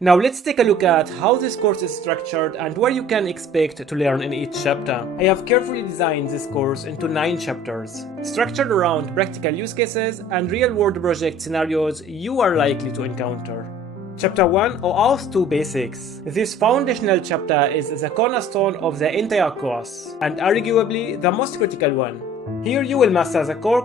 Now let's take a look at how this course is structured and what you can expect to learn in each chapter. I have carefully designed this course into 9 chapters, structured around practical use cases and real-world project scenarios you are likely to encounter. Chapter 1 OAuth 2 Basics. This foundational chapter is the cornerstone of the entire course, and arguably the most critical one. Here you will master the core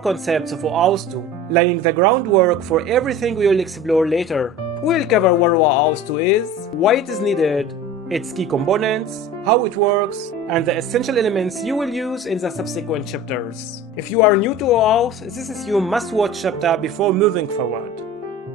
concepts of OAuth 2, laying the groundwork for everything we will explore later. We will cover what OAuth 2 is, why it is needed, its key components, how it works, and the essential elements you will use in the subsequent chapters. If you are new to OAuth, this is your must-watch chapter before moving forward.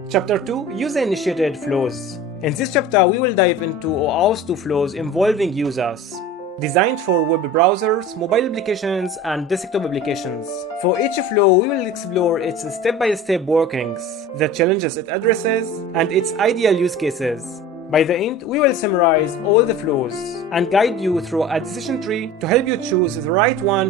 Chapter 2 User-Initiated Flows. In this chapter, we will dive into OAuth 2 flows involving users, designed for web browsers, mobile applications, and desktop applications. For each flow, we will explore its step-by-step workings, the challenges it addresses, and its ideal use cases. By the end, we will summarize all the flows and guide you through a decision tree to help you choose the right one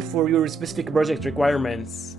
for your specific project requirements.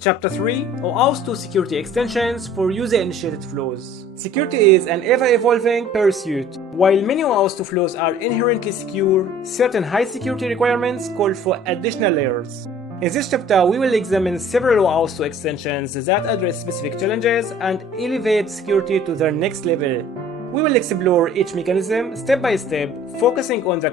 Chapter 3 OAuth 2 Security Extensions for User-Initiated Flows. Security is an ever-evolving pursuit. While many OAuth 2 flows are inherently secure, certain high security requirements call for additional layers. In this chapter, we will examine several OAuth 2 extensions that address specific challenges and elevate security to their next level. We will explore each mechanism step by step, focusing on the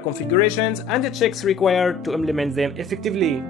configurations and the checks required to implement them effectively.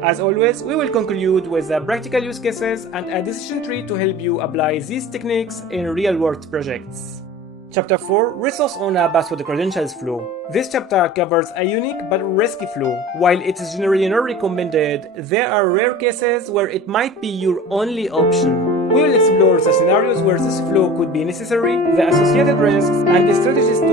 As always, we will conclude with the practical use cases and a decision tree to help you apply these techniques in real-world projects. Chapter 4 Resource Owner Password Credentials Flow. This chapter covers a unique but risky flow. While it is generally not recommended, there are rare cases where it might be your only option. We will explore the scenarios where this flow could be necessary, the associated risks, and the strategies to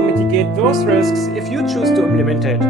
mitigate those risks if you choose to implement it.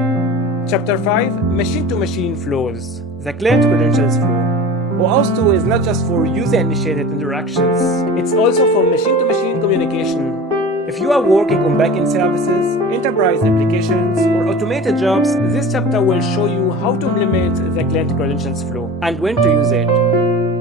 Chapter 5 Machine-to-Machine Flows. The Client Credentials Flow. OAuth 2 is not just for user-initiated interactions, it's also for machine-to-machine communication. If you are working on backend services, enterprise applications, or automated jobs, this chapter will show you how to implement the Client Credentials Flow and when to use it.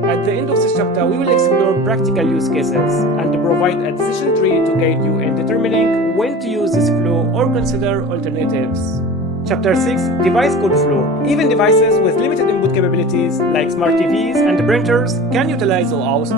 At the end of this chapter, we will explore practical use cases and provide a decision tree to guide you in determining when to use this flow or consider alternatives. Chapter 6 Device Code Flow. Even devices with limited input capabilities like smart TVs and printers can utilize OAuth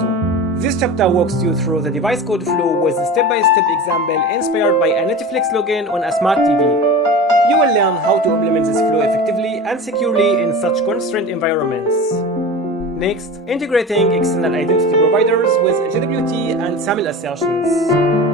2. This chapter walks you through the device code flow with a step-by-step example inspired by a Netflix login on a smart TV. You will learn how to implement this flow effectively and securely in such constrained environments. Next, integrating external identity providers with JWT and SAML assertions.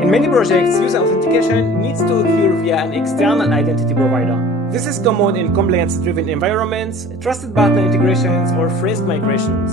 In many projects, user authentication needs to occur via an external identity provider. This is common in compliance-driven environments, trusted partner integrations, or phrased migrations.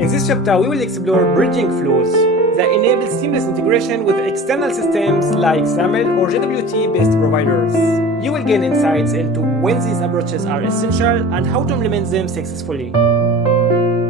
In this chapter, we will explore bridging flows that enable seamless integration with external systems like SAML or JWT-based providers. You will gain insights into when these approaches are essential and how to implement them successfully.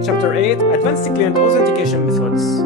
Chapter 8 Advanced Client Authentication Methods.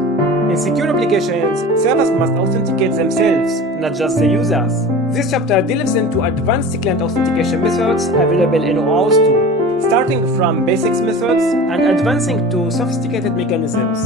In secure applications, servers must authenticate themselves, not just the users. This chapter delves into advanced client authentication methods available in OAuth 2, starting from basics methods and advancing to sophisticated mechanisms.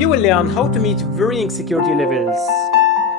You will learn how to meet varying security levels.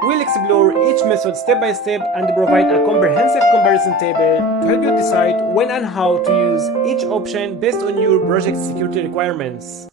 We'll explore each method step by step and provide a comprehensive comparison table to help you decide when and how to use each option based on your project's security requirements.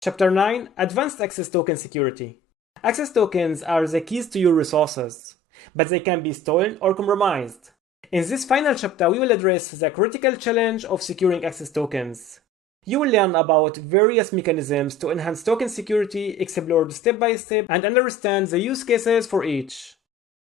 Chapter 9 Advanced Access Token Security. Access tokens are the keys to your resources, but they can be stolen or compromised. In this final chapter, we will address the critical challenge of securing access tokens. You will learn about various mechanisms to enhance token security, explored step by step, and understand the use cases for each.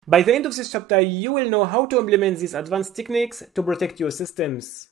By the end of this chapter, you will know how to implement these advanced techniques to protect your systems.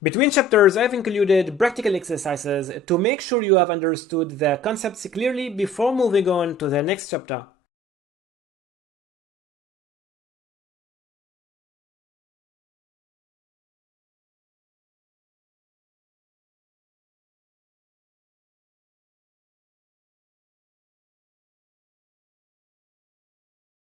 Between chapters, I have included practical exercises to make sure you have understood the concepts clearly before moving on to the next chapter.